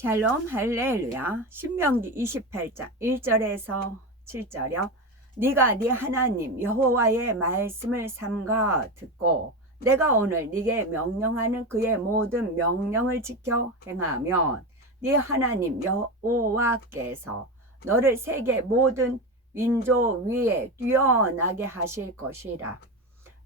샬롬 할렐루야. 신명기 28장 1절에서 7절이요. 네가 네 하나님 여호와의 말씀을 삼가 듣고 내가 오늘 네게 명령하는 그의 모든 명령을 지켜 행하면 네 하나님 여호와께서 너를 세계 모든 민족 위에 뛰어나게 하실 것이라.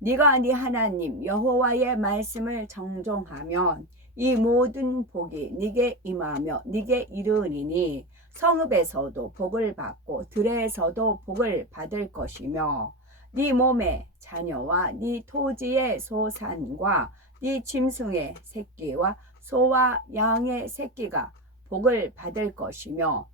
네가 네 하나님 여호와의 말씀을 정종하면 이 모든 복이 네게 임하며 네게 이르리니 성읍에서도 복을 받고 들에서도 복을 받을 것이며 네 몸의 자녀와 네 토지의 소산과 네 짐승의 새끼와 소와 양의 새끼가 복을 받을 것이며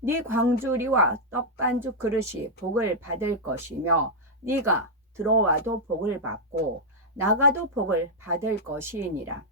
네 광주리와 떡반죽 그릇이 복을 받을 것이며 네가 들어와도 복을 받고 나가도 복을 받을 것이니라.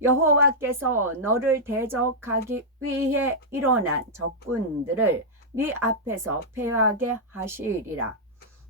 여호와께서 너를 대적하기 위해 일어난 적군들을 네 앞에서 패하게 하시리라.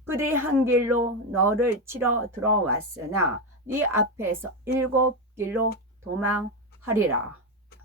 그들이 한 길로 너를 치러 들어왔으나 네 앞에서 7길로 도망하리라.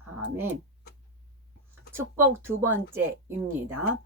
아멘. 축복 두 번째입니다.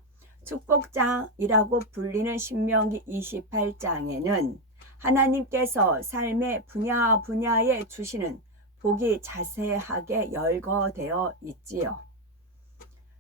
축복장이라고 불리는 신명기 28장에는 하나님께서 삶의 분야에 주시는 복이 자세하게 열거되어 있지요.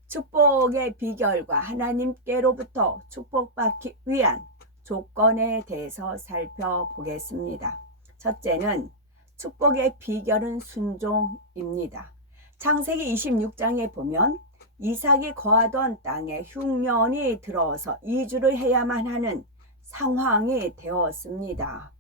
축복의 비결과 하나님께로부터 축복받기 위한 조건에 대해서 살펴보겠습니다. 첫째는 축복의 비결은 순종입니다. 창세기 26장에 보면 이삭이 거하던 땅에 흉년이 들어서 이주를 해야만 하는 상황이 되었습니다.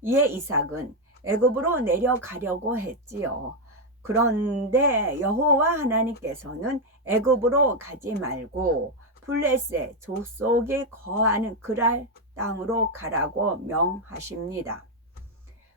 이에 이삭은 애굽으로 내려가려고 했지요. 그런데 여호와 하나님께서는 애굽으로 가지 말고 블레셋 족속이 거하는 그랄 땅으로 가라고 명하십니다.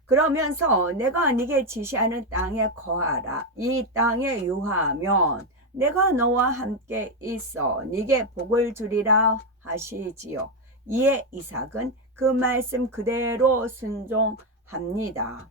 그러면서 내가 네게 지시하는 땅에 거하라. 이 땅에 유하면 내가 너와 함께 있어 네게 복을 주리라 하시지요. 이에 이삭은 그 말씀 그대로 순종합니다.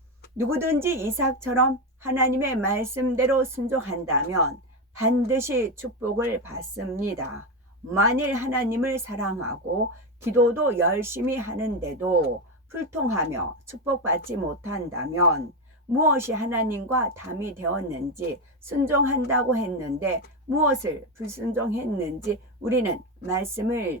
누구든지 이삭처럼 하나님의 말씀대로 순종한다면 반드시 축복을 받습니다. 만일 하나님을 사랑하고 기도도 열심히 하는데도 불통하며 축복받지 못한다면 무엇이 하나님과 담이 되었는지, 순종한다고 했는데 무엇을 불순종했는지 우리는 말씀을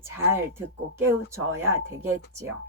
잘 듣고 깨우쳐야 되겠지요.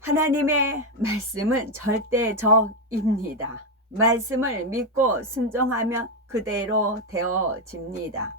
하나님의 말씀은 절대적입니다. 말씀을 믿고 순종하면 그대로 되어집니다.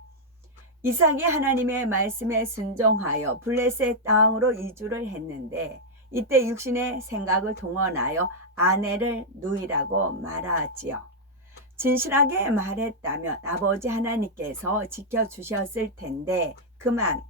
이삭이 하나님의 말씀에 순종하여 블레셋 땅으로 이주를 했는데 이때 육신의 생각을 동원하여 아내를 누이라고 말하지요. 진실하게 말했다면 아버지 하나님께서 지켜주셨을 텐데 그만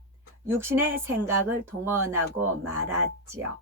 육신의 생각을 동원하고 말았지요.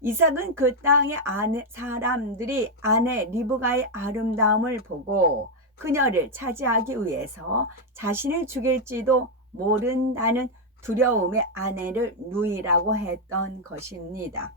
이삭은 그 땅의 사람들이 아내 리브가의 아름다움을 보고 그녀를 차지하기 위해서 자신을 죽일지도 모른다는 두려움에 아내를 누이라고 했던 것입니다.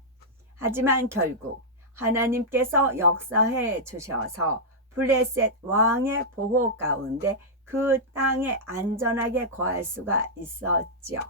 하지만 결국 하나님께서 역사해 주셔서 블레셋 왕의 보호 가운데 그 땅에 안전하게 거할 수가 있었지요.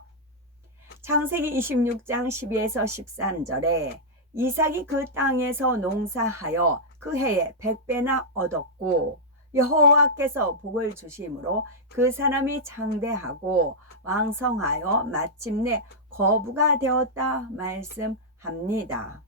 창세기 26장 12에서 13절에 이삭이 그 땅에서 농사하여 그 해에 100배나 얻었고 여호와께서 복을 주심으로 그 사람이 장대하고 왕성하여 마침내 거부가 되었다 말씀합니다.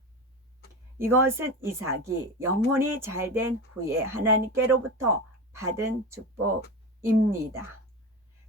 이것은 이삭이 영혼이 잘된 후에 하나님께로부터 받은 축복입니다.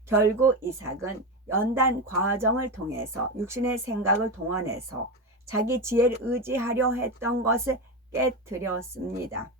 결국 이삭은 연단 과정을 통해서 육신의 생각을 동원해서 자기 지혜를 의지하려 했던 것을 깨뜨렸습니다.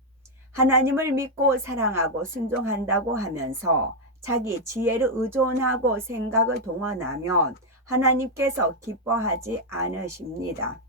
하나님을 믿고 사랑하고 순종한다고 하면서 자기 지혜를 의존하고 생각을 동원하면 하나님께서 기뻐하지 않으십니다.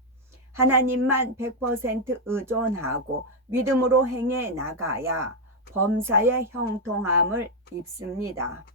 하나님만 100% 의존하고 믿음으로 행해 나가야 범사의 형통함을 입습니다.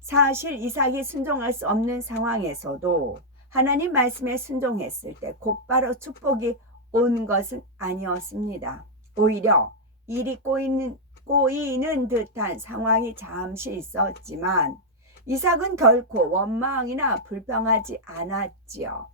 사실 이삭이 순종할 수 없는 상황에서도 하나님 말씀에 순종했을 때 곧바로 축복이 온 것은 아니었습니다. 오히려 일이 꼬이는 듯한 상황이 잠시 있었지만 이삭은 결코 원망이나 불평하지 않았지요.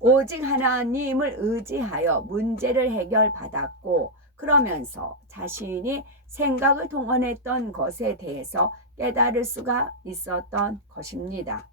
오직 하나님을 의지하여 문제를 해결받았고 그러면서 자신이 생각을 동원했던 것에 대해서 깨달을 수가 있었던 것입니다.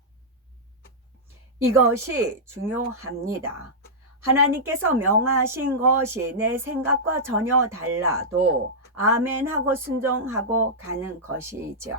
이것이 중요합니다. 하나님께서 명하신 것이 내 생각과 전혀 달라도 아멘하고 순종하고 가는 것이죠.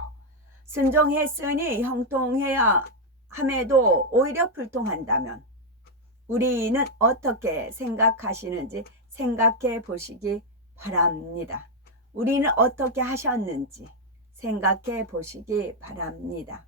순종했으니 형통해야 함에도 오히려 불통한다면 우리는 어떻게 생각하시는지 생각해 보시기 바랍니다. 우리는 어떻게 하셨는지 생각해 보시기 바랍니다.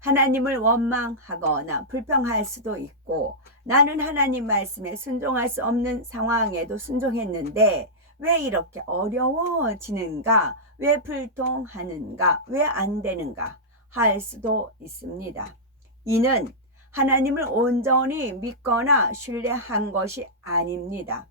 하나님을 원망하거나 불평할 수도 있고 나는 하나님 말씀에 순종할 수 없는 상황에도 순종했는데 왜 이렇게 어려워지는가? 왜 불통하는가? 왜 안 되는가? 할 수도 있습니다. 이는 하나님을 온전히 믿거나 신뢰한 것이 아닙니다.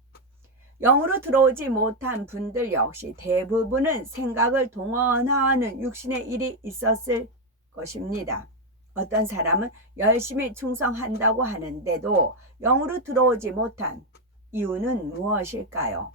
영으로 들어오지 못한 분들 역시 대부분은 생각을 동원하는 육신의 일이 있었을 것입니다. 어떤 사람은 열심히 충성한다고 하는데도 영으로 들어오지 못한 이유는 무엇일까요?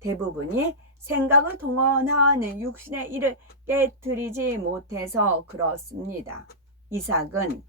대부분이 생각을 동원하는 육신의 일을 깨뜨리지 못해서 그렇습니다. 이삭은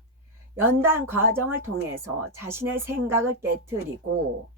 연단 과정을 통해서 자신의 생각을 깨뜨리고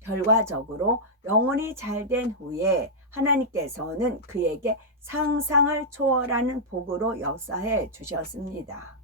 결과적으로 영혼이 잘된 후에 하나님께서는 그에게 상상을 초월하는 복으로 역사해 주셨습니다.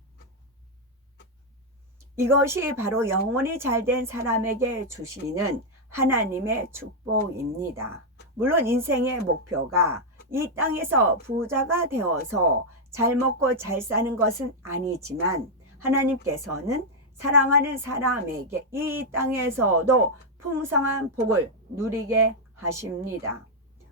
이것이 바로 영혼이 잘된 사람에게 주시는 하나님의 축복입니다. 물론 인생의 목표가 이 땅에서 부자가 되어서 잘 먹고 잘 사는 것은 아니지만 하나님께서는 사랑하는 사람에게 이 땅에서도 풍성한 복을 누리게 하십니다.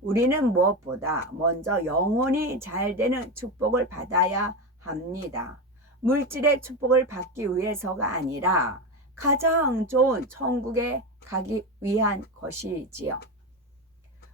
우리는 무엇보다 먼저 영혼이 잘 되는 축복을 받아야 합니다. 물질의 축복을 받기 위해서가 아니라 가장 좋은 천국에 가기 위한 것이지요.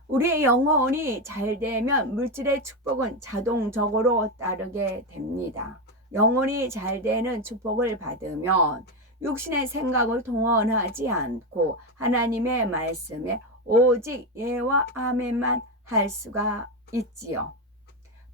우리의 영혼이 잘 되면 물질의 축복은 자동적으로 따르게 됩니다. 영혼이 잘 되는 축복을 받으면 육신의 생각을 동원하지 않고 하나님의 말씀에 오직 예와 아멘만 할 수가 있지요.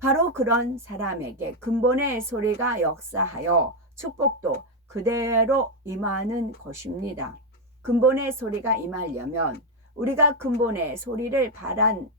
바로 그런 사람에게 근본의 소리가 역사하여 축복도 그대로 임하는 것입니다. 근본의 소리가 임하려면 우리가 근본의 소리를 받을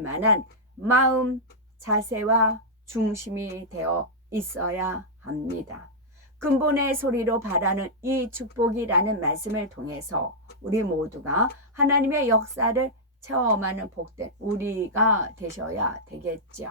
만한 마음, 자세와 중심이 되어 있어야 합니다. 근본의 소리로 바라는 이 축복이라는 말씀을 통해서 우리 모두가 하나님의 역사를 체험하는 복된 우리가 되셔야 되겠죠.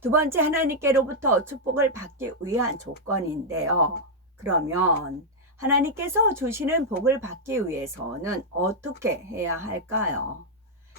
두 번째, 하나님께로부터 축복을 받기 위한 조건인데요. 그러면 하나님께서 주시는 복을 받기 위해서는 어떻게 해야 할까요?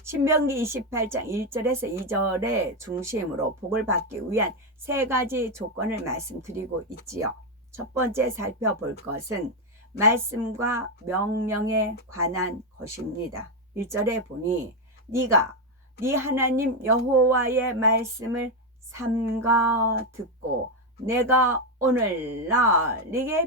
신명기 28장 1절에서 2절의 중심으로 복을 받기 위한 세 가지 조건을 말씀드리고 있지요. 첫 번째 살펴볼 것은 말씀과 명령에 관한 것입니다. 1절에 보니 네가 네 하나님 여호와의 말씀을 삼가 듣고 내가 오늘날 네게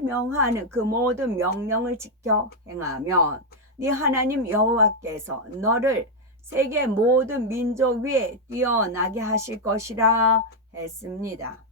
명하는 그 모든 명령을 지켜 행하면 네 하나님 여호와께서 너를 세계 모든 민족 위에 뛰어나게 하실 것이라 했습니다.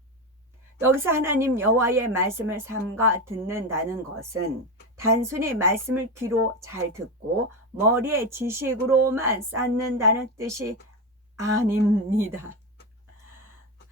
여기서 하나님 여호와의 말씀을 삼가 듣는다는 것은 단순히 말씀을 귀로 잘 듣고 머리에 지식으로만 쌓는다는 뜻이 아닙니다.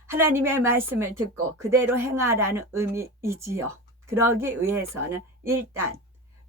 하나님의 말씀을 듣고 그대로 행하라는 의미이지요. 그러기 위해서는 일단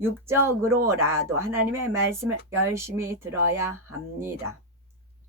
육적으로라도 하나님의 말씀을 열심히 들어야 합니다.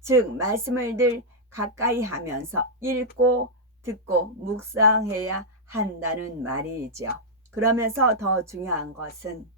즉 말씀을 늘 가까이 하면서 읽고 듣고 묵상해야 한다는 말이죠. 그러면서 더 중요한 것은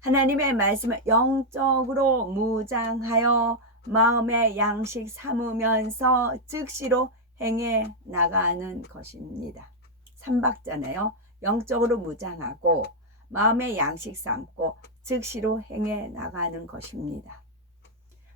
하나님의 말씀을 영적으로 무장하여 마음의 양식 삼으면서 즉시로 행해 나가는 것입니다. 삼박자네요. 영적으로 무장하고 마음의 양식 삼고 즉시로 행해 나가는 것입니다.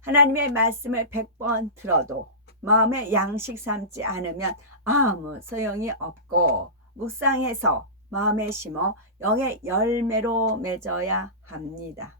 하나님의 말씀을 100번 들어도 마음의 양식 삼지 않으면 아무 소용이 없고 묵상해서 마음에 심어 영의 열매로 맺어야 합니다.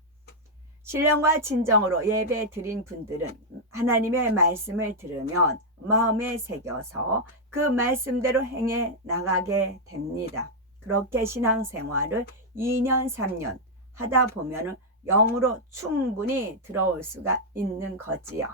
신령과 진정으로 예배 드린 분들은 하나님의 말씀을 들으면 마음에 새겨서 그 말씀대로 행해 나가게 됩니다. 그렇게 신앙생활을 2년 3년 하다 보면 영으로 충분히 들어올 수가 있는 거지요.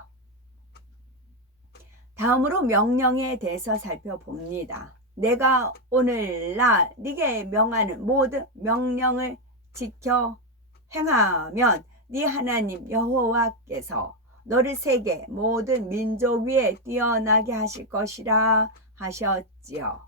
다음으로 명령에 대해서 살펴봅니다. 내가 오늘날 네게 명하는 모든 명령을 지켜 행하면 네 하나님 여호와께서 너를 세계 모든 민족 위에 뛰어나게 하실 것이라 하셨지요.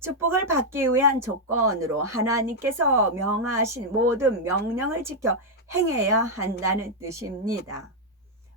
축복을 받기 위한 조건으로 하나님께서 명하신 모든 명령을 지켜 행해야 한다는 뜻입니다.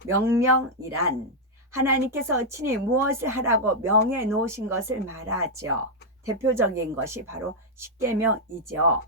명령이란 하나님께서 친히 무엇을 하라고 명해 놓으신 것을 말하죠. 대표적인 것이 바로 십계명이죠.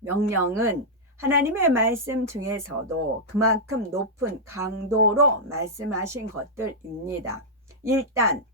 명령은 하나님의 말씀 중에서도 그만큼 높은 강도로 말씀하신 것들입니다. 일단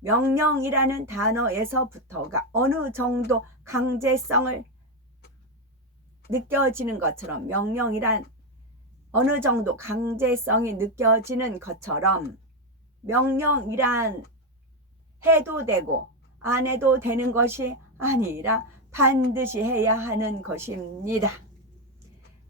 명령이라는 단어에서부터가 어느 정도 강제성을 느껴지는 것처럼, 명령이란 어느 정도 강제성이 느껴지는 것처럼 명령이란 해도 되고 안 해도 되는 것이 아니라 반드시 해야 하는 것입니다.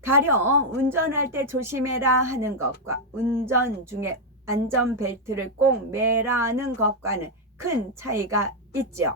가령 운전할 때 조심해라 하는 것과 운전 중에 안전벨트를 꼭 매라는 것과는 큰 차이가 있죠.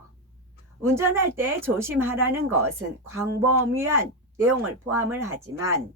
운전할 때 조심하라는 것은 광범위한 내용을 포함을 하지만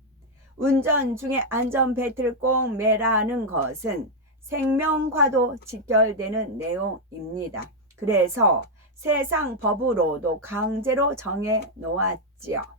운전 중에 안전벨트를 꼭 매라는 것은 생명과도 직결되는 내용입니다. 그래서 세상 법으로도 강제로 정해 놓았지요.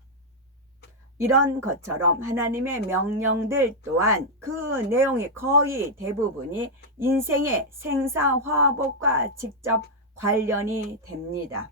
이런 것처럼 하나님의 명령들 또한 그 내용이 거의 대부분이 인생의 생사화복과 직접 관련이 됩니다.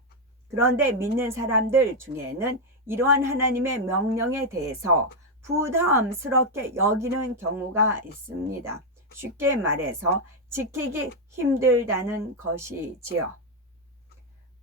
그런데 믿는 사람들 중에는 이러한 하나님의 명령에 대해서 부담스럽게 여기는 경우가 있습니다. 쉽게 말해서 지키기 힘들다는 것이지요.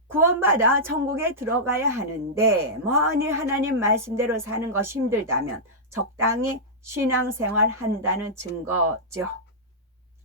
구원받아 천국에 들어가야 하는데 만일 하나님 말씀대로 사는 것이 힘들다면 적당히 신앙생활 한다는 증거죠.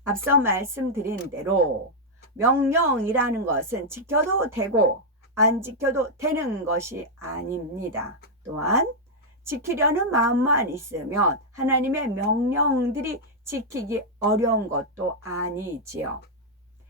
앞서 말씀드린 대로 명령이라는 것은 지켜도 되고 안 지켜도 되는 것이 아닙니다. 또한 지키려는 마음만 있으면 하나님의 명령들이 지키기 어려운 것도 아니지요.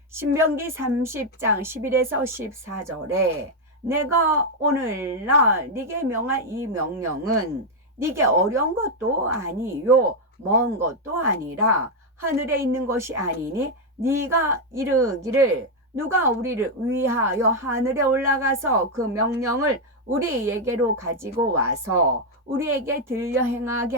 신명기 30장 11에서 14절에 내가 오늘날 네게 명한 이 명령은 네게 어려운 것도 아니요 먼 것도 아니라 하늘에 있는 것이 아니니 네가 이르기를 누가 우리를 위하여 하늘에 올라가서 그 명령을 우리에게로 가지고 와서 우리에게 들려 행하게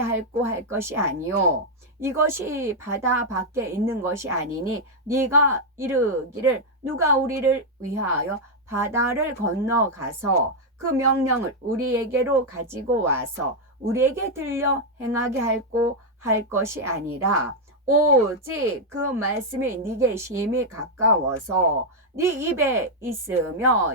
할고 할 것이 아니요 이것이 바다 밖에 있는 것이 아니니 네가 이르기를 누가 우리를 위하여 바다를 건너가서 그 명령을 우리에게로 가지고 와서 우리에게 들려 행하게 할고 할 것이 아니라 오직 그 말씀이 네게 심히 가까워서 네 입에 있으며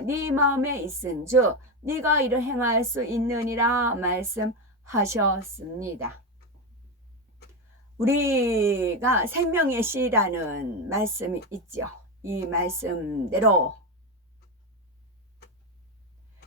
네 마음에 있은즉 네가 이를 행할 수 있느니라 말씀하셨습니다. 우리가 생명의 씨라는 말씀이 있죠. 이 말씀대로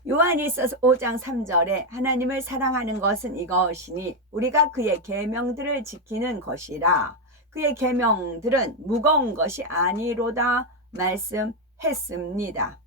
요한일서 5장 3절에 하나님을 사랑하는 것은 이것이니 우리가 그의 계명들을 지키는 것이라 그의 계명들은 무거운 것이 아니로다 말씀했습니다.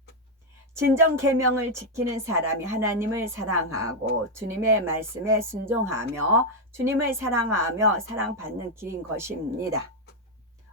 진정 계명을 지키는 사람이 하나님을 사랑하고 주님의 말씀에 순종하며 주님을 사랑하며 사랑받는 길인 것입니다.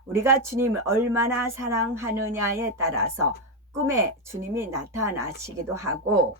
우리가 주님을 얼마나 사랑하느냐에 따라서 꿈에 주님이 나타나시기도 하고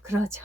그러죠.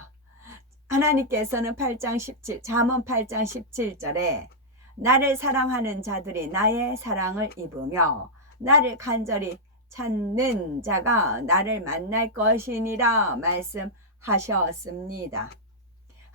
하나님께서는 8장 17, 잠언 8장 17절에 나를 사랑하는 자들이 나의 사랑을 입으며 나를 간절히 찾는 자가 나를 만날 것이니라 말씀하셨습니다.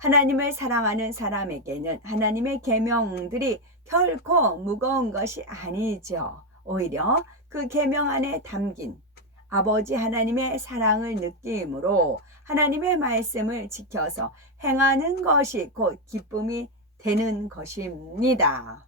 하나님을 사랑하는 사람에게는 하나님의 계명들이 결코 무거운 것이 아니죠. 오히려 그 계명 안에 담긴 아버지 하나님의 사랑을 느낌으로 하나님의 말씀을 지켜서 행하는 것이 곧 기쁨이 되는 것입니다.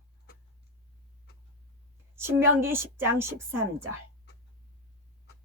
신명기 10장 13절.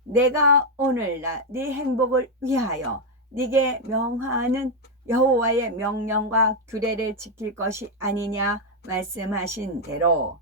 내가 오늘날 네 행복을 위하여 네게 명하는 여호와의 명령과 규례를 지킬 것이 아니냐 말씀하신 대로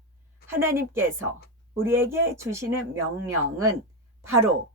하나님께서 우리에게 주시는 명령은 바로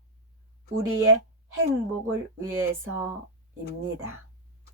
우리의 행복을 위해서입니다.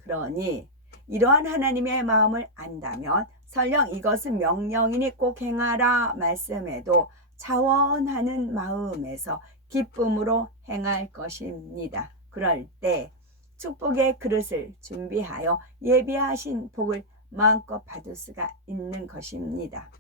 그러니 이러한 하나님의 마음을 안다면 설령 이것은 명령이니 꼭 행하라 말씀해도 자원하는 마음에서 기쁨으로 행할 것입니다. 그럴 때 축복의 그릇을 준비하여 예비하신 복을 마음껏 받을 수가 있는 것입니다.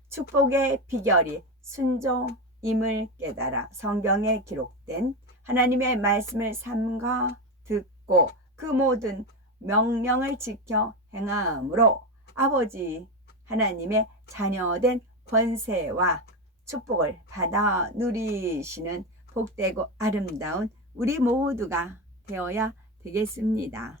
축복의 비결이 순종임을 깨달아 성경에 기록된 하나님의 말씀을 삼가 듣고 그 모든 명령을 지켜 행함으로 아버지 하나님의 자녀된 권세와 축복을 받아 누리시는 복되고 아름다운 우리 모두가 되어야 되겠습니다.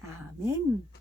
아멘.